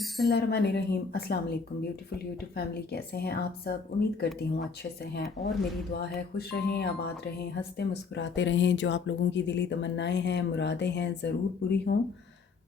बिस्मिल्लाहिर्रहमानिर्रहीम। अस्सलाम वालेकुम ब्यूटीफुल यूट्यूब फैमिली, कैसे हैं आप सब? उम्मीद करती हूँ अच्छे से हैं और मेरी दुआ है खुश रहें, आबाद रहें, हंसते मुस्कुराते रहें। जो आप लोगों की दिली तमन्नाएं हैं, मुरादें हैं, ज़रूर पूरी हों।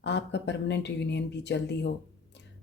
आपका परमानेंट रियूनियन भी जल्दी हो।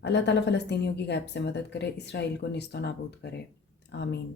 अल्लाह ताला फ़लस्तीनियों की गैब से मदद करे, इसराइल को निस्तो नाबूद करे, आमीन।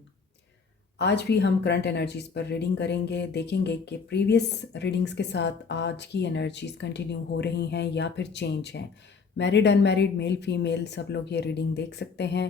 आज भी हम करंट एनर्जीज़ पर रीडिंग करेंगे, देखेंगे कि प्रीवियस रीडिंग्स के साथ आज की एनर्जीज़ कंटिन्यू हो रही हैं या फिर चेंज हैं। मैरिड अनमैरिड, मेल फीमेल, सब लोग ये रीडिंग देख सकते हैं।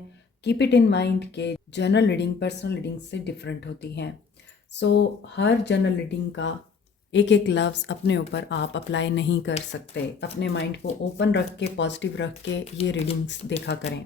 कीप इट इन माइंड कि जनरल रीडिंग पर्सनल रीडिंग से डिफरेंट होती हैं। हर जनरल रीडिंग का एक एक लफ्ज़ अपने ऊपर आप अप्लाई नहीं कर सकते। अपने माइंड को ओपन रख के, पॉजिटिव रख के ये रीडिंग्स देखा करें।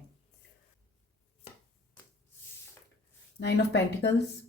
9 of pentacles,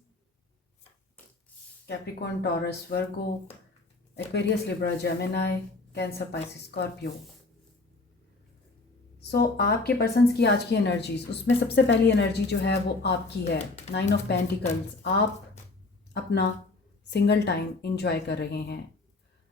Capricorn, taurus, Virgo, Aquarius, Libra, Gemini, cancer, Pisces, Scorpio. आपके पर्सन्स की आज की एनर्जीज, उसमें सबसे पहली एनर्जी जो है वो आपकी है। 9 ऑफ पेंटिकल्स, आप अपना सिंगल टाइम इंजॉय कर रहे हैं।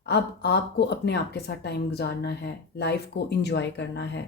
अब आपको अपने आप के साथ टाइम गुजारना है, लाइफ को इंजॉय करना है।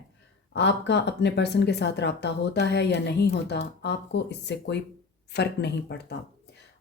आपका अपने पर्सन के साथ रब्ता होता है या नहीं होता, आपको इससे कोई फ़र्क नहीं पड़ता।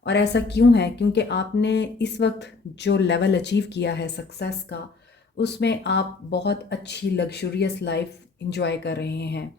और ऐसा क्यों है? क्योंकि आपने इस वक्त जो लेवल अचीव किया है सक्सेस का, उसमें आप बहुत अच्छी लग्जूरियस लाइफ इंजॉय कर रहे हैं।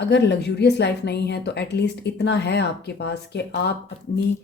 अगर लग्जूरियस लाइफ नहीं है तो एटलीस्ट इतना है आपके पास कि आप अपनी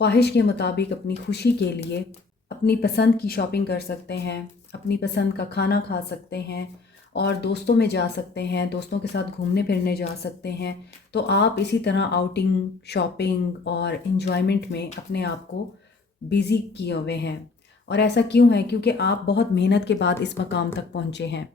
ख्वाहिश के मुताबिक, अपनी खुशी के लिए अपनी पसंद की शॉपिंग कर सकते हैं, अपनी पसंद का खाना खा सकते हैं और दोस्तों में जा सकते हैं, दोस्तों के साथ घूमने फिरने जा सकते हैं। तो आप इसी तरह आउटिंग, शॉपिंग और इन्जॉयमेंट में अपने आप को बिज़ी किए हुए हैं। और ऐसा क्यों है? क्योंकि आप बहुत मेहनत के बाद इस मकाम तक पहुँचे हैं।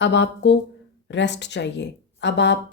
अब आपको रेस्ट चाहिए, अब आप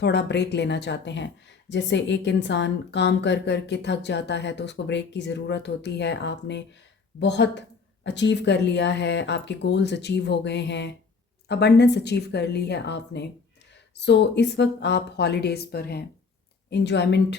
थोड़ा ब्रेक लेना चाहते हैं। जैसे एक इंसान काम कर कर के थक जाता है तो उसको ब्रेक की ज़रूरत होती है। आपने बहुत अचीव कर लिया है, आपके गोल्स अचीव हो गए हैं, अबंडेंस अचीव कर ली है आपने। इस वक्त आप हॉलीडेज़ पर हैं, इन्जॉयमेंट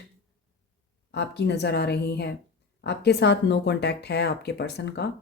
आपकी नज़र आ रही है। आपके साथ नो कांटेक्ट है आपके पर्सन का।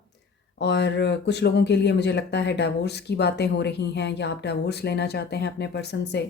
और कुछ लोगों के लिए मुझे लगता है डिवोर्स की बातें हो रही हैं, या आप डिवोर्स लेना चाहते हैं अपने पर्सन से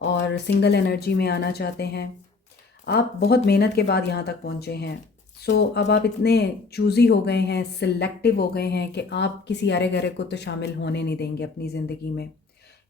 और सिंगल एनर्जी में आना चाहते हैं। आप बहुत मेहनत के बाद यहाँ तक पहुँचे हैं। अब आप इतने चूज़ी हो गए हैं, सिलेक्टिव हो गए हैं कि आप किसी अरे गरे को तो शामिल होने नहीं देंगे अपनी ज़िंदगी में।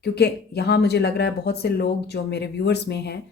क्योंकि यहाँ मुझे लग रहा है बहुत से लोग जो मेरे व्यूअर्स में हैं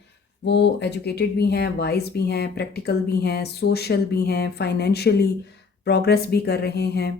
वो एजुकेटेड भी हैं, वाइज भी हैं, प्रैक्टिकल भी हैं, सोशल भी हैं, फाइनेंशियली प्रोग्रेस भी कर रहे हैं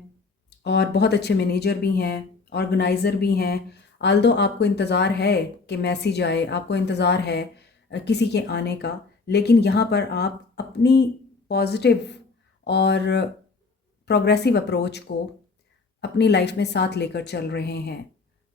और बहुत अच्छे मैनेजर भी हैं, ऑर्गेनाइज़र भी हैं। आल्दो आपको इंतज़ार है कि मैसेज आए, आपको इंतज़ार है किसी के आने का, लेकिन यहाँ पर आप अपनी पॉजिटिव और प्रोग्रेसिव अप्रोच को अपनी लाइफ में साथ लेकर चल रहे हैं,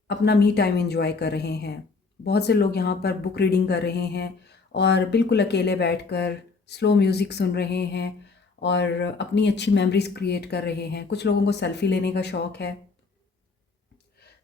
अपना मी टाइम एंजॉय कर रहे हैं। बहुत से लोग यहाँ पर बुक रीडिंग कर रहे हैं और बिल्कुल अकेले बैठकर स्लो म्यूज़िक सुन रहे हैं और अपनी अच्छी मेमोरीज क्रिएट कर रहे हैं। कुछ लोगों को सेल्फ़ी लेने का शौक़ है।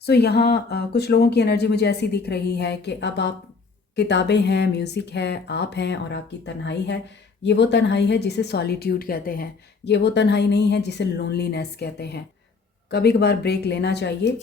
यहाँ कुछ लोगों की एनर्जी मुझे ऐसी दिख रही है कि अब आप, किताबें हैं, म्यूज़िक है, आप हैं और आपकी तन्हाई है। ये वो तन्हाई है जिसे सॉलिट्यूड कहते हैं, ये वो तन्हाई नहीं है जिसे लोनलीनेस कहते हैं। कभी कभार ब्रेक लेना चाहिए,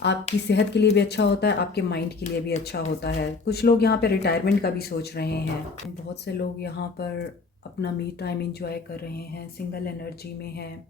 आपकी सेहत के लिए भी अच्छा होता है, आपके माइंड के लिए भी अच्छा होता है। कुछ लोग यहाँ पे रिटायरमेंट का भी सोच रहे हैं। बहुत से लोग यहाँ पर अपना मी टाइम एंजॉय कर रहे हैं, सिंगल एनर्जी में हैं।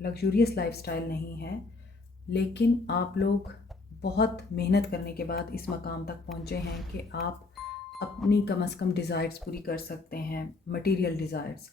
लग्जूरियस लाइफस्टाइल नहीं है, लेकिन आप लोग बहुत मेहनत करने के बाद इस मकाम तक पहुँचे हैं कि आप अपनी कम से कम डिज़ायर्स पूरी कर सकते हैं, मटेरियल डिज़ायर्स।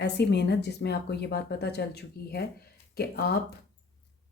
ऐसी मेहनत जिसमें आपको ये बात पता चल चुकी है कि आप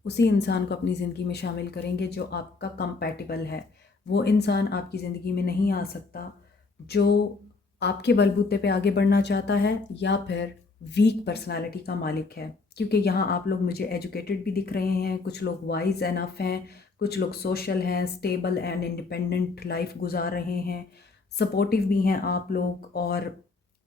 उसी इंसान को अपनी ज़िंदगी में शामिल करेंगे जो आपका कंपैटिबल है। वो इंसान आपकी ज़िंदगी में नहीं आ सकता जो आपके बलबूते पे आगे बढ़ना चाहता है या फिर वीक पर्सनालिटी का मालिक है। क्योंकि यहाँ आप लोग मुझे एजुकेटेड भी दिख रहे हैं, कुछ लोग वाइज एनफ हैं, कुछ लोग सोशल हैं, स्टेबल एंड इंडिपेंडेंट लाइफ गुजार रहे हैं, सपोर्टिव भी हैं आप लोग और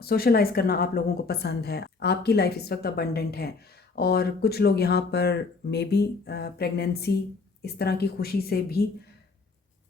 सोशलाइज करना आप लोगों को पसंद है। आपकी लाइफ इस वक्त अबंडेंट है। और कुछ लोग यहाँ पर मे बी प्रेगनेंसी, इस तरह की खुशी से भी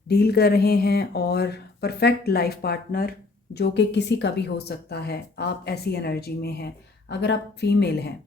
डील कर रहे हैं और परफेक्ट लाइफ पार्टनर जो कि किसी का भी हो सकता है, आप ऐसी एनर्जी में हैं। अगर आप फीमेल हैं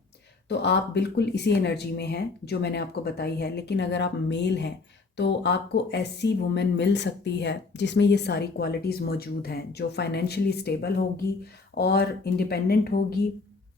तो आप बिल्कुल इसी एनर्जी में हैं जो मैंने आपको बताई है, लेकिन अगर आप मेल हैं तो आपको ऐसी वुमेन मिल सकती है जिसमें ये सारी क्वालिटीज़ मौजूद हैं, जो फाइनेंशियली स्टेबल होगी और इंडिपेंडेंट होगी,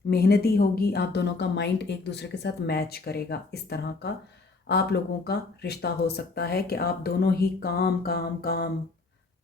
मेहनती होगी। आप दोनों का माइंड एक दूसरे के साथ मैच करेगा। इस तरह का आप लोगों का रिश्ता हो सकता है कि आप दोनों ही काम काम काम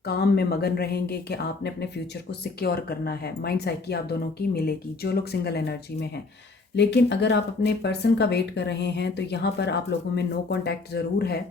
काम में मगन रहेंगे कि आपने अपने फ्यूचर को सिक्योर करना है। माइंड साइकी आप दोनों की मिलेगी, जो लोग सिंगल एनर्जी में हैं। लेकिन अगर आप अपने पर्सन का वेट कर रहे हैं तो यहाँ पर आप लोगों में नो कांटेक्ट ज़रूर है,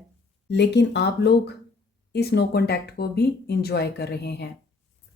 लेकिन आप लोग इस नो कांटेक्ट को भी इंजॉय कर रहे हैं।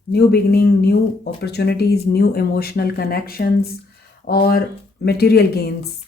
New beginning, new opportunities, new emotional connections और मटेरियल गेन्स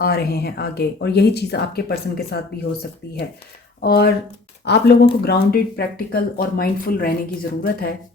आ रहे हैं आगे, और यही चीज़ आपके पर्सन के साथ भी हो सकती है। और आप लोगों को ग्राउंडेड, प्रैक्टिकल और माइंडफुल रहने की ज़रूरत है,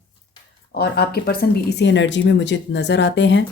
और आपके पर्सन भी इसी एनर्जी में मुझे नज़र आते हैं,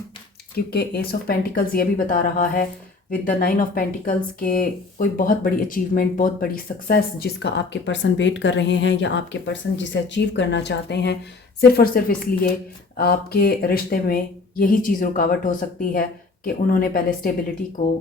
क्योंकि एस ऑफ पेंटिकल्स ये भी बता रहा है विद द 9 ऑफ पेंटिकल्स के कोई बहुत बड़ी अचीवमेंट, बहुत बड़ी सक्सेस जिसका आपके पर्सन वेट कर रहे हैं, या आपके पर्सन जिसे अचीव करना चाहते हैं, सिर्फ़ और सिर्फ इसलिए आपके रिश्ते में यही चीज़ रुकावट हो सकती है कि उन्होंने पहले स्टेबिलिटी को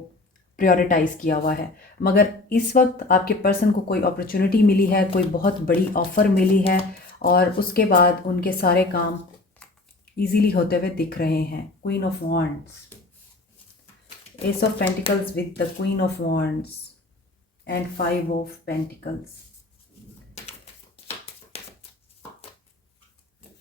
प्रायोरिटाइज़ किया हुआ है। मगर इस वक्त आपके पर्सन को कोई अपॉर्चुनिटी मिली है, कोई बहुत बड़ी ऑफ़र मिली है, और उसके बाद उनके सारे काम इजीली होते हुए दिख रहे हैं। Queen of wands, S of pentacles with the queen of wands and 5 of pentacles,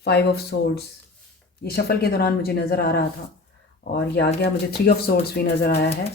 5 of swords. ये शफल के दौरान मुझे नज़र आ रहा था, और ये आ गया मुझे 3 ऑफ सोर्ड्स भी नज़र आया है।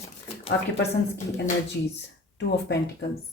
आपके पर्सन्स की एनर्जीज, 2 ऑफ पेंटिकल्स।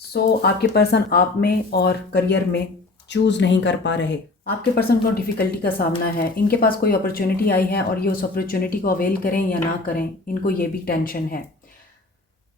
सो आपके पर्सन आप में और करियर में चूज़ नहीं कर पा रहे। आपके पर्सन को डिफ़िकल्टी का सामना है। इनके पास कोई अपॉर्चुनिटी आई है और ये उस अपॉर्चुनिटी को अवेल करें या ना करें, इनको ये भी टेंशन है।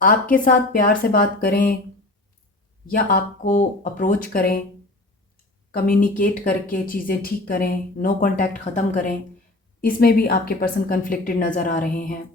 आपके साथ प्यार से बात करें या आपको अप्रोच करें, कम्युनिकेट करके चीज़ें ठीक करें, नो कांटेक्ट ख़त्म करें, इसमें भी आपके पर्सन कन्फ्लिक्टेड नज़र आ रहे हैं।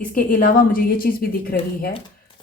इसके अलावा मुझे ये चीज़ भी दिख रही है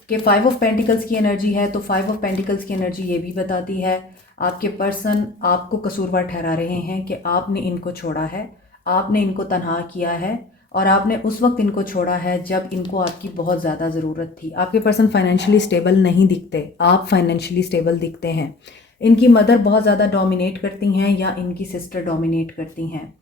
कि 5 ऑफ पेंटिकल्स की एनर्जी है, तो 5 ऑफ पेंटिकल्स की एनर्जी ये भी बताती है आपके पर्सन आपको कसूरवार ठहरा रहे हैं कि आपने इनको छोड़ा है, आपने इनको तन्हा किया है, और आपने उस वक्त इनको छोड़ा है जब इनको आपकी बहुत ज़्यादा ज़रूरत थी। आपके पर्सन फाइनेंशियली स्टेबल नहीं दिखते, आप फाइनेंशियली स्टेबल दिखते हैं। इनकी मदर बहुत ज़्यादा डोमिनेट करती हैं या इनकी सिस्टर डोमिनेट करती हैं,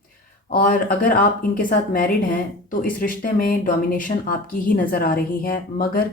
और अगर आप इनके साथ मैरिड हैं तो इस रिश्ते में डोमिनेशन आपकी ही नज़र आ रही है, मगर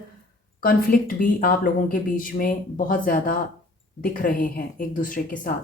कॉन्फ्लिक्ट भी आप लोगों के बीच में बहुत ज़्यादा दिख रहे हैं एक दूसरे के साथ।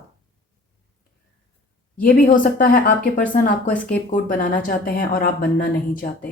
ये भी हो सकता है आपके पर्सन आपको एस्केप कोड बनाना चाहते हैं और आप बनना नहीं चाहते।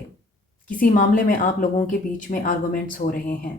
किसी मामले में आप लोगों के बीच में आर्गुमेंट्स हो रहे हैं।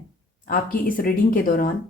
आपकी इस रीडिंग के दौरान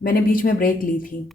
मैंने बीच में ब्रेक ली थी,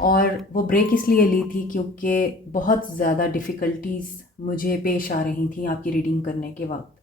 और वो ब्रेक इसलिए ली थी क्योंकि बहुत ज़्यादा डिफ़िकल्टीज़ मुझे पेश आ रही थी आपकी रीडिंग करने के वक्त,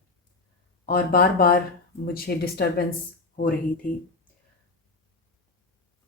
और बार बार मुझे डिस्टर्बेंस हो रही थी,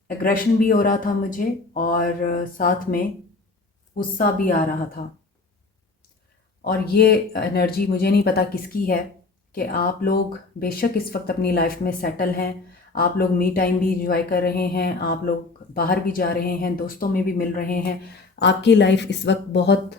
एग्रेशन भी हो रहा था मुझे, और साथ में गुस्सा भी आ रहा था। और ये एनर्जी मुझे नहीं पता किसकी है कि आप लोग बेशक इस वक्त अपनी लाइफ में सेटल हैं, आप लोग मी टाइम भी इंजॉय कर रहे हैं, आप लोग बाहर भी जा रहे हैं, दोस्तों में भी मिल रहे हैं, आपकी लाइफ इस वक्त बहुत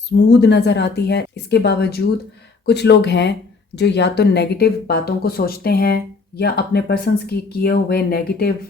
स्मूथ नज़र आती है। इसके बावजूद कुछ लोग हैं जो या तो नेगेटिव बातों को सोचते हैं या अपने पर्सन्स की किए हुए नेगेटिव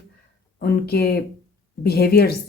उनके बिहेवियर्स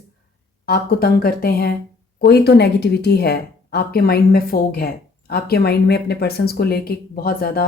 आपको तंग करते हैं। कोई तो नेगेटिविटी है, आपके माइंड में फोग है, आपके माइंड में अपने पर्सन्स को लेके बहुत ज़्यादा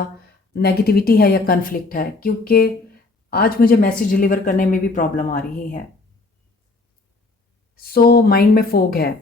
नेगेटिविटी है या कन्फ्लिक्ट है, क्योंकि आज मुझे मैसेज डिलीवर करने में भी प्रॉब्लम आ रही है। सो माइंड में फोग है,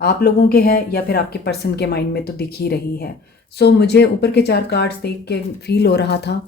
आप लोगों के है या फिर आपके पर्सन के माइंड में तो दिख ही रही है। सो मुझे ऊपर के 4 कार्ड्स देख के फील हो रहा था।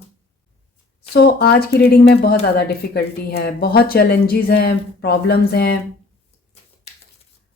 सो आज की रीडिंग में बहुत ज़्यादा डिफ़िकल्टी है, बहुत चैलेंजेस हैं, प्रॉब्लम्स हैं।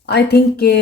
आई थिंक कि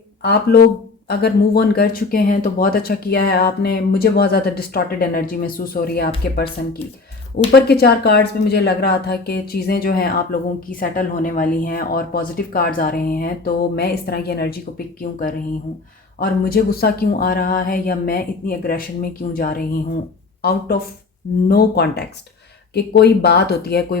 आप लोग अगर मूव ऑन कर चुके हैं तो बहुत अच्छा किया है आपने। मुझे बहुत ज़्यादा डिस्टॉर्टेड एनर्जी महसूस हो रही है आपके पर्सन की। ऊपर के 4 कार्ड्स में मुझे लग रहा था कि चीज़ें जो हैं आप लोगों की सेटल होने वाली हैं और पॉजिटिव कार्ड्स आ रहे हैं, तो मैं इस तरह की एनर्जी को पिक क्यों कर रही हूँ और मुझे गुस्सा क्यों आ रहा है या मैं इतनी एग्रेशन में क्यों जा रही हूँ आउट ऑफ नो कॉन्टेक्स्ट। कि कोई बात होती है, कोई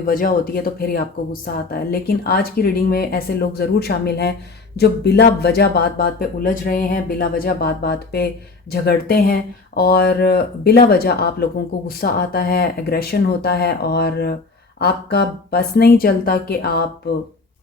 वजह होती है तो फिर ही आपको गुस्सा आता है। लेकिन आज की रीडिंग में ऐसे लोग ज़रूर शामिल हैं जो बिला वजह बात बात पे उलझ रहे हैं, बिला वजह बात बात पे झगड़ते हैं और बिला वजह आप लोगों को गुस्सा आता है, एग्रेशन होता है और आपका बस नहीं चलता कि आप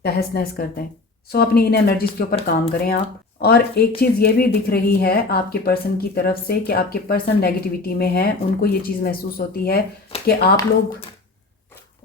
तहस नहस कर दें। सो अपनी इन एनर्जीज़ के ऊपर काम करें आप। और एक चीज़ ये भी दिख रही है आपके पर्सन की तरफ से कि आपके पर्सन नेगेटिविटी में है। उनको ये चीज़ महसूस होती है कि आप लोग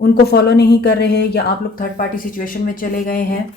उनको फॉलो नहीं कर रहे या आप लोग थर्ड पार्टी सिचुएशन में चले गए हैं।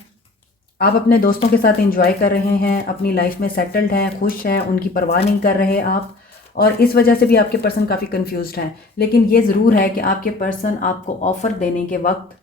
आप अपने दोस्तों के साथ एंजॉय कर रहे हैं, अपनी लाइफ में सेटल्ड हैं, खुश हैं, उनकी परवाह नहीं कर रहे आप। और इस वजह से भी आपके पर्सन काफ़ी कंफ्यूज्ड हैं। लेकिन ये ज़रूर है कि आपके पर्सन आपको ऑफ़र देने के वक्त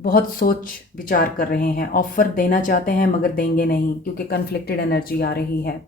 बहुत सोच विचार कर रहे हैं। ऑफ़र देना चाहते हैं मगर देंगे नहीं, क्योंकि कन्फ्लिक्टेड एनर्जी आ रही है।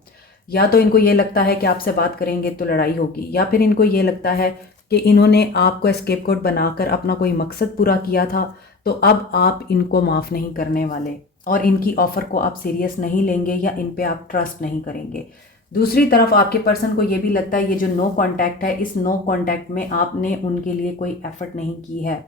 या तो इनको ये लगता है कि आपसे बात करेंगे तो लड़ाई होगी, या फिर इनको ये लगता है कि इन्होंने आपको एस्केप कोड बनाकर अपना कोई मकसद पूरा किया था, तो अब आप इनको माफ़ नहीं करने वाले और इनकी ऑफ़र को आप सीरियस नहीं लेंगे या इन पे आप ट्रस्ट नहीं करेंगे। दूसरी तरफ आपके पर्सन को ये भी लगता है ये जो नो कांटेक्ट है, इस नो कांटेक्ट में आपने उनके लिए कोई एफ़र्ट नहीं की है।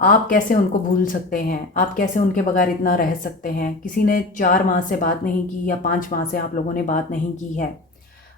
आप कैसे उनको भूल सकते हैं? आप कैसे उनके बगैर इतना रह सकते हैं? किसी ने 4 माह से बात नहीं की या 5 माह से आप लोगों ने बात नहीं की है,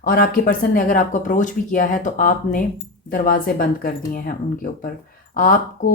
और आपके पर्सन ने अगर आपको अप्रोच भी किया है तो आपने दरवाजे बंद कर दिए हैं उनके ऊपर। आपको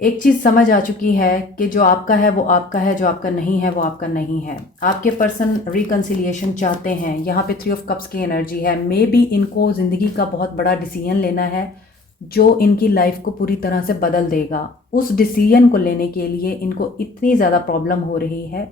एक चीज़ समझ आ चुकी है कि जो आपका है वो आपका है, जो आपका नहीं है वो आपका नहीं है। आपके पर्सन रिकन्सिलिएशन चाहते हैं। यहाँ पे 3 ऑफ कप्स की एनर्जी है। मे बी इनको ज़िंदगी का बहुत बड़ा डिसीजन लेना है जो इनकी लाइफ को पूरी तरह से बदल देगा। उस डिसीजन को लेने के लिए इनको इतनी ज़्यादा प्रॉब्लम हो रही है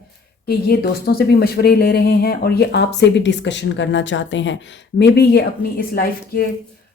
कि ये दोस्तों से भी मशवरे ले रहे हैं और ये आपसे भी डिस्कशन करना चाहते हैं। मे बी ये अपनी इस लाइफ के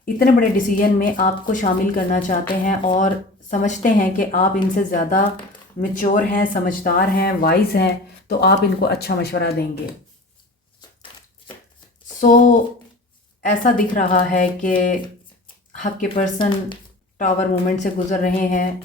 इतने बड़े डिसीजन में आपको शामिल करना चाहते हैं और समझते हैं कि आप इनसे ज़्यादा मैच्योर हैं, समझदार हैं, वाइज हैं, तो आप इनको अच्छा मशवरा देंगे। ऐसा दिख रहा है कि आपके पर्सन टावर मूवमेंट से गुज़र रहे हैं।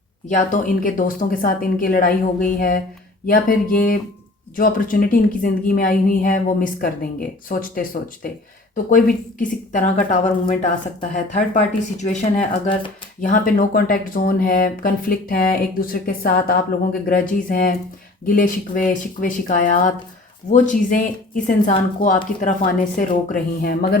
या तो इनके दोस्तों के साथ इनकी लड़ाई हो गई है, या फिर ये जो अपॉर्चुनिटी इनकी ज़िंदगी में आई हुई है वो मिस कर देंगे सोचते सोचते। तो कोई भी किसी तरह का टावर मूवमेंट आ सकता है। थर्ड पार्टी सिचुएशन है। अगर यहाँ पे नो कांटेक्ट जोन है, कन्फ्लिक्ट है, एक दूसरे के साथ आप लोगों के ग्रजेस हैं, गिले शिकवे शिकायत, वो चीज़ें इस इंसान को आपकी तरफ आने से रोक रही हैं। मगर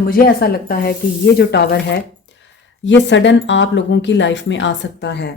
मुझे ऐसा लगता है कि ये जो टावर है ये सडन आप लोगों की लाइफ में आ सकता है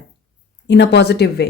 in a positive way.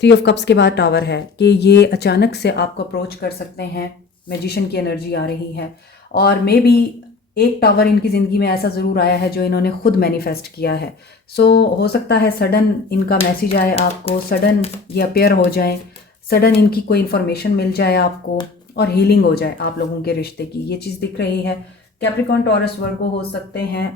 3 of cups के बाद टावर है कि ये अचानक से आपको अप्रोच कर सकते हैं। मैजिशियन की एनर्जी आ रही है। और मे बी एक टावर इनकी ज़िंदगी में ऐसा ज़रूर आया है जो इन्होंने खुद मैनिफेस्ट किया है। हो सकता है सडन इनका मैसेज आए आपको, सडन ये अपेयर हो जाए, सडन इनकी कोई इन्फॉर्मेशन मिल जाए आपको और हीलिंग हो जाए आप लोगों के रिश्ते की। ये चीज़ दिख रही है। कैप्रिकॉर्न, टॉरस, वर्गो हो सकते हैं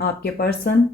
आपके पर्सन।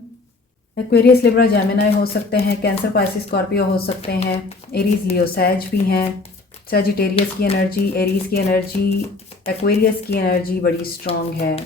एक्वेरियस, लिब्रा, जेमिनी हो सकते हैं। कैंसर, पाइसिस, स्कॉर्पियो हो सकते हैं। एरीज, लियो, सैज भी हैं। सजिटेरियस की एनर्जी, एरीज की एनर्जी, एक्वेरियस की एनर्जी बड़ी स्ट्रॉन्ग है।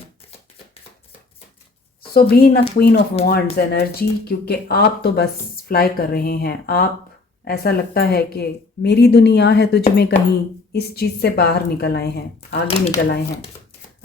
Being a queen of wands energy, क्योंकि आप तो बस फ्लाई कर रहे हैं। आप ऐसा लगता है कि मेरी दुनिया है तुझ में, कहीं इस चीज़ से बाहर निकल आए हैं, आगे निकल आए हैं।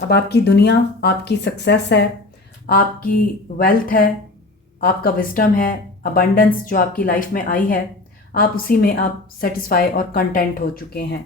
अब आपकी दुनिया आपकी सक्सेस है, आपकी वेल्थ है, आपका विजडम है, अबंडेंस जो आपकी लाइफ में आई है, आप उसी में आप सेटिस्फाई और कंटेंट हो चुके हैं।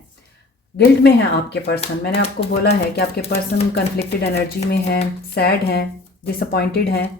गिल्ट में है आपके पर्सन। मैंने आपको बोला है कि आपके पर्सन कन्फ्लिक्टेड एनर्जी में है, सैड हैं, डिसअपॉइंटेड हैं,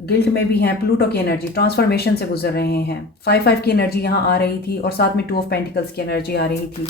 गिल्ट में भी हैं। प्लूटो की एनर्जी, ट्रांसफॉर्मेशन से गुजर रहे हैं। 5 की एनर्जी यहाँ आ रही थी और साथ में 2 ऑफ पेंटिकल्स की एनर्जी आ रही थी।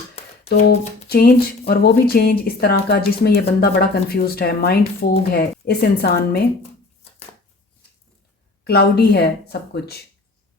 तो चेंज, और वो भी चेंज इस तरह का जिसमें ये बंदा बड़ा कंफ्यूज्ड है, माइंड फोग है इस इंसान में, क्लाउडी है सब कुछ।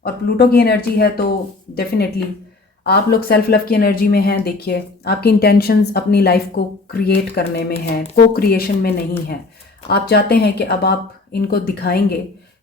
और प्लूटो की एनर्जी है तो डेफिनेटली आप लोग सेल्फ लव की एनर्जी में हैं। देखिए आपकी इंटेंशंस अपनी लाइफ को क्रिएट करने में है, को क्रिएशन में नहीं है। आप चाहते हैं कि अब आप इनको दिखाएंगे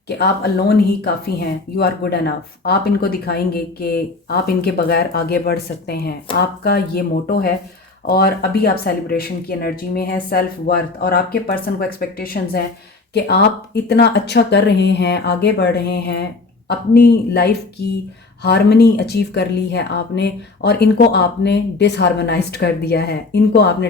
कि आप अलोन ही काफ़ी हैं, यू आर गुड अनफ। आप इनको दिखाएंगे कि आप इनके बगैर आगे बढ़ सकते हैं। आपका ये मोटो है। और अभी आप सेलिब्रेशन की एनर्जी में हैं, सेल्फ वर्थ। और आपके पर्सन को एक्सपेक्टेशंस हैं कि आप इतना अच्छा कर रहे हैं, आगे बढ़ रहे हैं, अपनी लाइफ की हार्मनी अचीव कर ली है आपने, और इनको आपने डिसहार्मोनाइज्ड कर दिया है, इनको आपने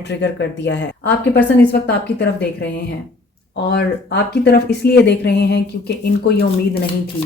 ट्रिगर कर दिया है। आपके पर्सन इस वक्त आपकी तरफ देख रहे हैं, और आपकी तरफ इसलिए देख रहे हैं क्योंकि इनको ये उम्मीद नहीं थी।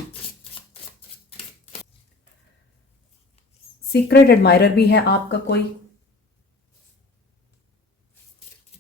सीक्रेट एडमायरर भी है आपका कोई,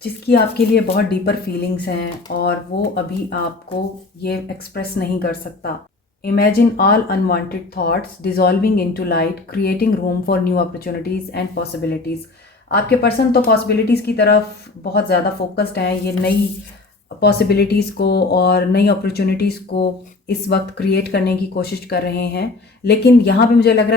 जिसकी आपके लिए बहुत डीपर फीलिंग्स हैं और वो अभी आपको ये एक्सप्रेस नहीं कर सकता। Imagine all unwanted thoughts dissolving into light, creating room for new opportunities and possibilities. आपके पर्सन तो पॉसिबिलिटीज़ की तरफ बहुत ज़्यादा फोकस्ड हैं, ये नई पॉसिबिलिटीज़ को और नई अपॉर्चुनिटीज़ को इस वक्त क्रिएट करने की कोशिश कर रहे हैं। लेकिन यहाँ पे मुझे लग रहा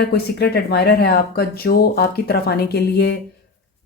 है कोई सीक्रेट एडमायरर है आपका जो आपकी तरफ आने के लिए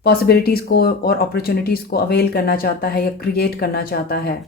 पॉसिबिलिटीज़ को और अपॉर्चुनिटीज़ को अवेल करना चाहता है या क्रिएट करना चाहता है।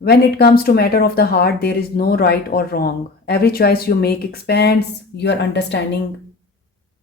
When it comes to matter of the heart, there is no right or wrong. Every choice you make expands your understanding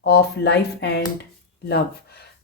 of life and love.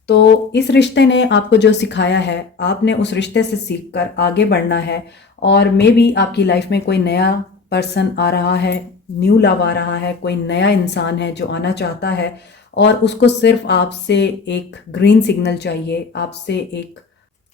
तो इस रिश्ते ने आपको जो सिखाया है, आपने उस रिश्ते से सीखकर आगे बढ़ना है और मे बी आपकी लाइफ में कोई नया पर्सन आ रहा है, न्यू लव आ रहा है, कोई नया इंसान है जो आना चाहता है और उसको सिर्फ आपसे एक ग्रीन सिग्नल चाहिए, आपसे एक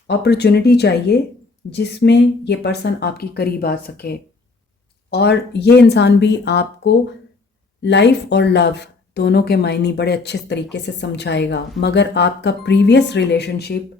अपॉर्चुनिटी चाहिए जिसमें ये पर्सन आपकी करीब आ सके। और ये इंसान भी आपको लाइफ और लव दोनों के मायने बड़े अच्छे तरीके से समझाएगा, मगर आपका प्रीवियस रिलेशनशिप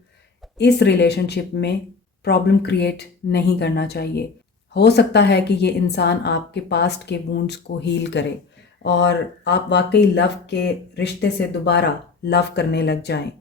इस रिलेशनशिप में प्रॉब्लम क्रिएट नहीं करना चाहिए। हो सकता है कि ये इंसान आपके पास्ट के वुंड्स को हील करे और आप वाकई लव के रिश्ते से दोबारा लव करने लग जाएं,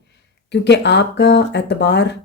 क्योंकि आपका एतबार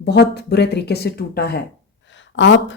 बहुत बुरे तरीके से टूटा है। आप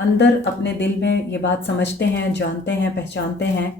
अंदर अपने दिल में ये बात समझते हैं, जानते हैं, पहचानते हैं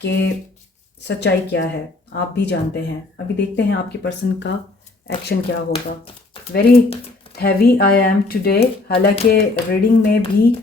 कि सच्चाई क्या है, आप भी जानते हैं। अभी देखते हैं आपके पर्सन का एक्शन क्या होगा। Very heavy I am today. हालांकि रीडिंग में भी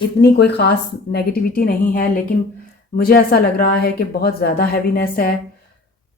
इतनी कोई ख़ास नेगेटिविटी नहीं है, लेकिन मुझे ऐसा लग रहा है कि बहुत ज़्यादा हैवीनेस है,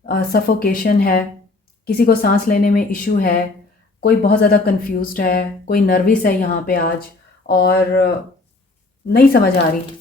सफोकेशन है, किसी को सांस लेने में इशू है, कोई बहुत ज़्यादा कंफ्यूज्ड है, कोई नर्वस है यहाँ पे आज और नहीं समझ आ रही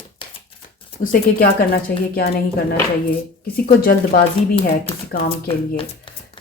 उसे कि क्या करना चाहिए क्या नहीं करना चाहिए। किसी को जल्दबाजी भी है किसी काम के लिए।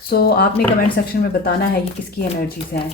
सो आपने कमेंट सेक्शन में बताना है ये किसकी एनर्जीज हैं।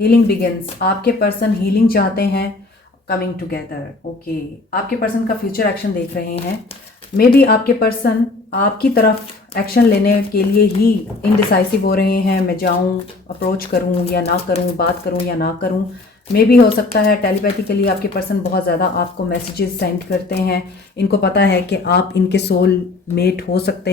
Healing begins. आपके पर्सन हीलिंग चाहते हैं, कमिंग टुगेदर। ओके, आपके पर्सन का फ्यूचर एक्शन देख रहे हैं। मे बी आपके पर्सन आपकी तरफ एक्शन लेने के लिए ही इनडिसाइसिव हो रहे हैं। मैं जाऊं, अप्रोच करूं या ना करूं, बात करूं या ना करूं। मे बी हो सकता है टेलीपैथिकली आपके पर्सन बहुत ज़्यादा आपको मैसेजेस सेंड करते हैं। इनको पता है कि आप इनके सोल मेट हो सकते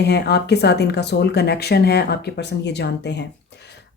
हैं, आपके साथ इनका सोल कनेक्शन है। आपके पर्सन ये जानते हैं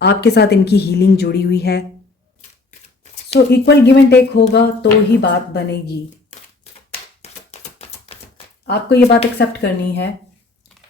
आपके साथ इनकी हीलिंग जुड़ी हुई है। So equal give and take होगा तो ही बात बनेगी। आपको ये बात एक्सेप्ट करनी है।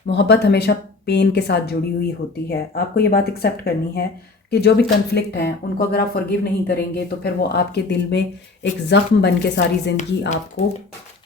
मोहब्बत हमेशा पेन के साथ जुड़ी हुई होती है। आपको ये बात एक्सेप्ट करनी है कि जो भी कन्फ्लिक्ट हैं उनको अगर आप फॉरगिव नहीं करेंगे तो फिर वो आपके दिल में एक ज़ख्म बन के सारी ज़िंदगी आपको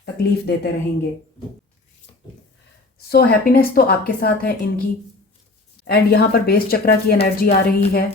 तकलीफ़ देते रहेंगे। सो हैप्पीनेस तो आपके साथ है इनकी। एंड यहाँ पर बेस चक्रा की एनर्जी आ रही है।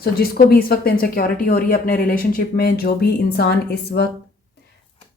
सो जिसको भी इस वक्त इनसिक्योरिटी हो रही है अपने रिलेशनशिप में, जो भी इंसान इस वक्त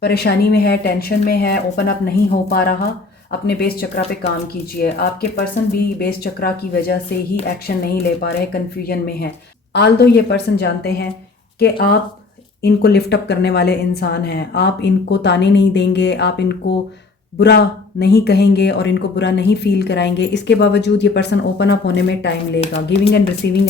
परेशानी में है, टेंशन में है, ओपन अप नहीं हो पा रहा, अपने बेस चक्रा पे काम कीजिए। आपके पर्सन भी बेस चक्रा की वजह से ही एक्शन नहीं ले पा रहे, कन्फ्यूजन में है। आल्दो ये पर्सन जानते हैं कि आप इनको लिफ्ट अप करने वाले इंसान हैं, आप इनको ताने नहीं देंगे, आप इनको बुरा नहीं कहेंगे और इनको बुरा नहीं फील कराएंगे। इसके बावजूद ये पर्सन ओपन अप होने में टाइम लेगा। गिविंग एंड रिसीविंग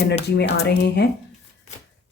एनर्जी में आ रहे हैं।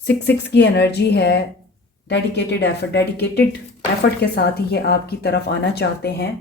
6 की एनर्जी है। डेडिकेटेड एफर्ट के साथ ही ये आपकी तरफ आना चाहते हैं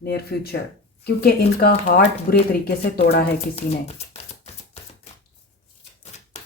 नियर फ्यूचर, क्योंकि इनका हार्ट बुरे तरीके से तोड़ा है किसी ने।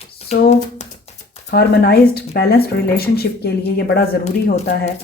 सो हार्मोनाइज्ड बैलेंस्ड रिलेशनशिप के लिए ये बड़ा ज़रूरी होता है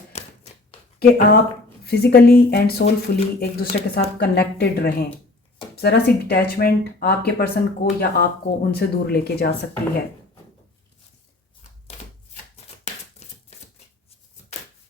कि आप फिज़िकली एंड सोलफुली एक दूसरे के साथ कनेक्टेड रहें। ज़रा सी डिटैचमेंट आपके पर्सन को या आपको उनसे दूर लेके जा सकती है।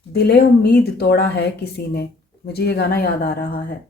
दिले उम्मीद तोड़ा है किसी ने, मुझे ये गाना याद आ रहा है।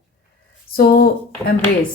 So embrace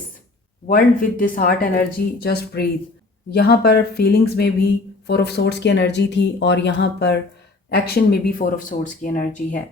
world with this heart energy, just breathe. यहाँ पर फीलिंग्स में भी 4 ऑफ सोर्ड्स की एनर्जी थी और यहाँ पर एक्शन में भी 4 ऑफ सोर्ड्स की एनर्जी है।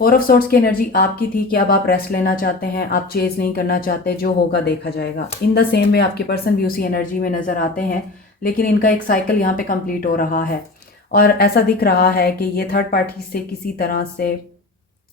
4 ऑफ सोर्ड्स की एनर्जी आपकी थी कि अब आप रेस्ट लेना चाहते हैं, आप चेज नहीं करना चाहते, जो होगा देखा जाएगा। इन द सेम वे आपके पर्सन भी उसी एनर्जी में नज़र आते हैं, लेकिन इनका एक साइकिल यहाँ पे कंप्लीट हो रहा है और ऐसा दिख रहा है कि ये थर्ड पार्टी से किसी तरह से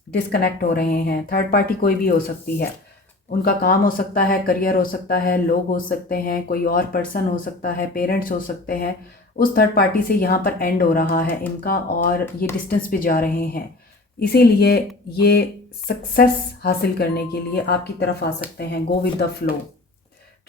डिस्कनेक्ट हो रहे हैं। थर्ड पार्टी कोई भी हो सकती है, उनका काम हो सकता है, करियर हो सकता है, लोग हो सकते हैं, कोई और पर्सन हो सकता है, पेरेंट्स हो सकते हैं। उस थर्ड पार्टी से यहाँ पर एंड हो रहा है इनका और ये डिस्टेंस पे जा रहे हैं। इसीलिए ये सक्सेस हासिल करने के लिए आपकी तरफ आ सकते हैं। Go with the flow.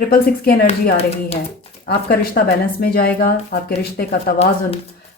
666 की एनर्जी आ रही है। आपका रिश्ता बैलेंस में जाएगा। आपके रिश्ते का तवाज़ुन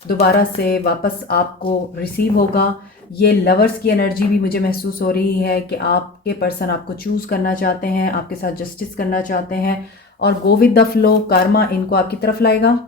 दोबारा से वापस आपको रिसीव होगा। ये लवर्स की एनर्जी भी मुझे महसूस हो रही है कि आपके पर्सन आपको चूज़ करना चाहते हैं, आपके साथ जस्टिस करना चाहते हैं और go with the flow, Karma इनको आपकी तरफ लाएगा।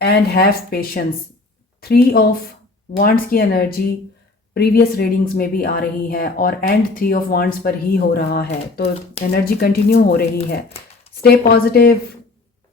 And have patience. 3 of wands की एनर्जी प्रीवियस रीडिंग्स में भी आ रही है और एंड 3 ऑफ वांड्स पर ही हो रहा है, तो एनर्जी कंटिन्यू हो रही है। Stay positive,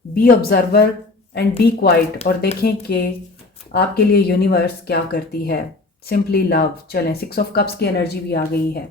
be observer and be quiet और देखें कि आपके लिए यूनिवर्स क्या करती है। Simply love. चलें, 6 ऑफ कप्स की एनर्जी भी आ गई है।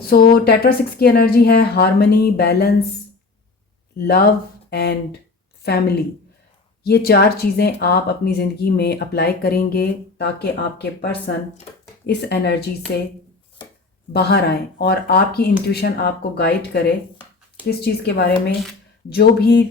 सो टेट्रा 6 की एनर्जी है harmony, balance, love and family. ये 4 चीज़ें आप अपनी ज़िंदगी में अप्लाई करेंगे ताकि आपके पर्सन इस एनर्जी से बाहर आएँ और आपकी इंट्यूशन आपको गाइड करे किस चीज़ के बारे में, जो भी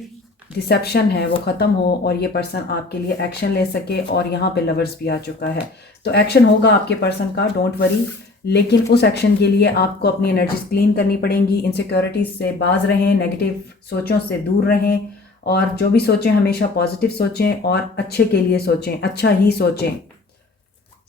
डिसेप्शन है वो ख़त्म हो और ये पर्सन आपके लिए एक्शन ले सके। और यहाँ पे लवर्स भी आ चुका है, तो एक्शन होगा आपके पर्सन का, डोंट वरी। लेकिन उस एक्शन के लिए आपको अपनी एनर्जीज क्लीन करनी पड़ेंगी। इनसिक्योरिटीज़ से बाज रहें, नेगेटिव सोचों से दूर रहें और जो भी सोचें हमेशा पॉजिटिव सोचें और अच्छे के लिए सोचें, अच्छा ही सोचें।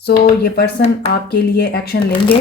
सो ये पर्सन आपके लिए एक्शन लेंगे।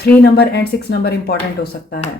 3 नंबर एंड 6 नंबर इंपॉर्टेंट हो सकता है।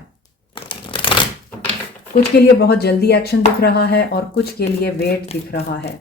कुछ के लिए बहुत जल्दी एक्शन दिख रहा है और कुछ के लिए वेट दिख रहा है।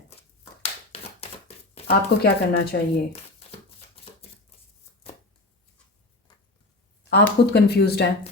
आपको क्या करना चाहिए? आप खुद कंफ्यूज्ड हैं।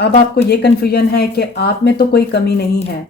अब आपको ये कन्फ्यूजन है कि आप में तो कोई कमी नहीं है,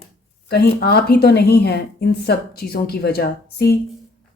कहीं आप ही तो नहीं हैं इन सब चीज़ों की वजह। सी,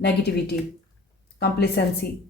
नेगेटिविटी, कॉम्प्लिसेंसी।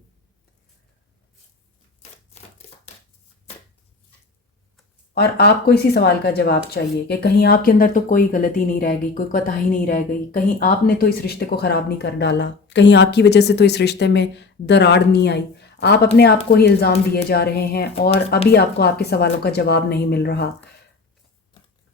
और आपको इसी सवाल का जवाब चाहिए कि कहीं आपके अंदर तो कोई गलती नहीं रह गई, कोई कोताही नहीं रह गई, कहीं आपने तो इस रिश्ते को ख़राब नहीं कर डाला, कहीं आपकी वजह से तो इस रिश्ते में दरार नहीं आई। आप अपने आप को ही इल्ज़ाम दिए जा रहे हैं और अभी आपको आपके सवालों का जवाब नहीं मिल रहा।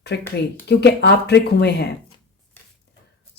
ट्रिकरी, क्योंकि आप ट्रिक हुए हैं।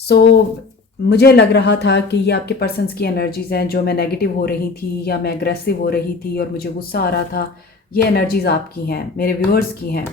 सो मुझे लग रहा था कि ये आपके पर्सन्स की एनर्जीज़ हैं, जो मैं नेगेटिव हो रही थी या मैं एग्रेसिव हो रही थी और मुझे गुस्सा आ रहा था, ये एनर्जीज़ आपकी हैं, मेरे व्यूअर्स की हैं।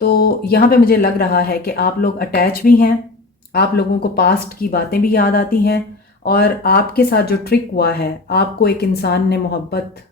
तो यहाँ पे मुझे लग रहा है कि आप लोग अटैच भी हैं, आप लोगों को पास्ट की बातें भी याद आती हैं और आपके साथ जो ट्रिक हुआ है, आपको एक इंसान ने मोहब्बत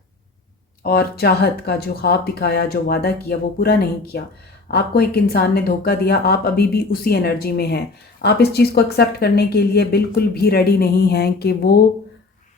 और चाहत का जो ख्वाब दिखाया, जो वादा किया, वो पूरा नहीं किया। आपको एक इंसान ने धोखा दिया। आप अभी भी उसी एनर्जी में हैं। आप इस चीज़ को एक्सेप्ट करने के लिए बिल्कुल भी रेडी नहीं हैं कि वो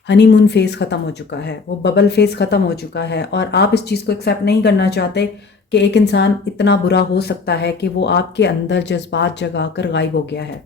हनीमून फेज़ ख़त्म हो चुका है, वो बबल फेज़ ख़त्म हो चुका है और आप इस चीज़ को एक्सेप्ट नहीं करना चाहते कि एक इंसान इतना बुरा हो सकता है कि वो आपके अंदर जज्बात जगा कर गायब हो गया है।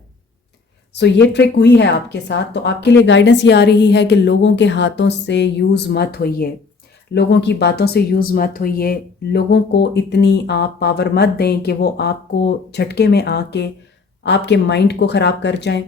सो ये ट्रिक हुई है आपके साथ। तो आपके लिए गाइडेंस ये आ रही है कि लोगों के हाथों से यूज़ मत होइए, लोगों की बातों से यूज़ मत होइए, लोगों को इतनी आप पावर मत दें कि वो आपको झटके में आके आपके माइंड को ख़राब कर जाएं।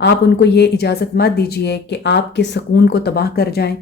आप उनको ये इजाज़त मत दीजिए कि आपके सुकून को तबाह कर जाएं।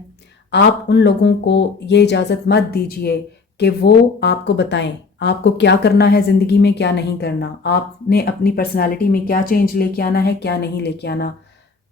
आप उन लोगों को ये इजाज़त मत दीजिए कि वो आपको बताएं आपको क्या करना है ज़िंदगी में, क्या नहीं करना, आपने अपनी पर्सनालिटी में क्या चेंज लेके आना है, क्या नहीं लेके आना।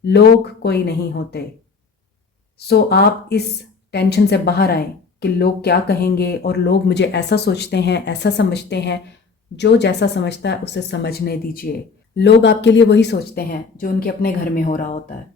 लोग कोई नहीं होते। सो आप इस टेंशन से बाहर आएं कि लोग क्या कहेंगे और लोग मुझे ऐसा सोचते हैं, ऐसा समझते हैं। जो जैसा समझता है उसे समझने दीजिए। लोग आपके लिए वही सोचते हैं जो उनके अपने घर में हो रहा होता है।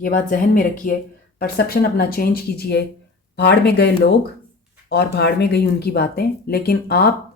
ये बात जहन में रखिए। परसेप्शन अपना चेंज कीजिए। भाड़ में गए लोग और भाड़ में गई उनकी बातें, लेकिन आप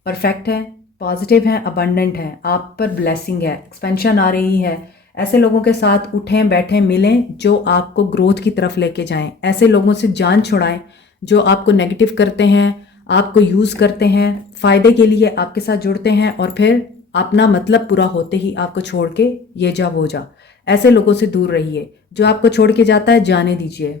परफेक्ट हैं, पॉजिटिव हैं, अबंडेंट हैं। आप पर ब्लेसिंग है, एक्सपेंशन आ रही है। ऐसे लोगों के साथ उठें, बैठें, मिलें जो आपको ग्रोथ की तरफ लेके जाएं। ऐसे लोगों से जान छुड़ाएं जो आपको नेगेटिव करते हैं, आपको यूज़ करते हैं, फ़ायदे के लिए आपके साथ जुड़ते हैं और फिर अपना मतलब पूरा होते ही आपको छोड़ के ये जा वो जा। ऐसे लोगों से दूर रहिए। जो आपको छोड़ के जाता है जाने दीजिए,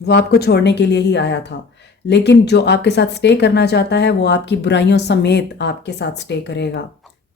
वो आपको छोड़ने के लिए ही आया था। लेकिन जो आपके साथ स्टे करना चाहता है वो आपकी बुराइयों समेत आपके साथ स्टे करेगा।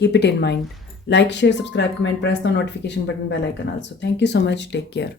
Keep it in mind. Like, share, subscribe, comment, press the notification button, bell icon also. Thank you so much. Take care.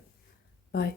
Bye.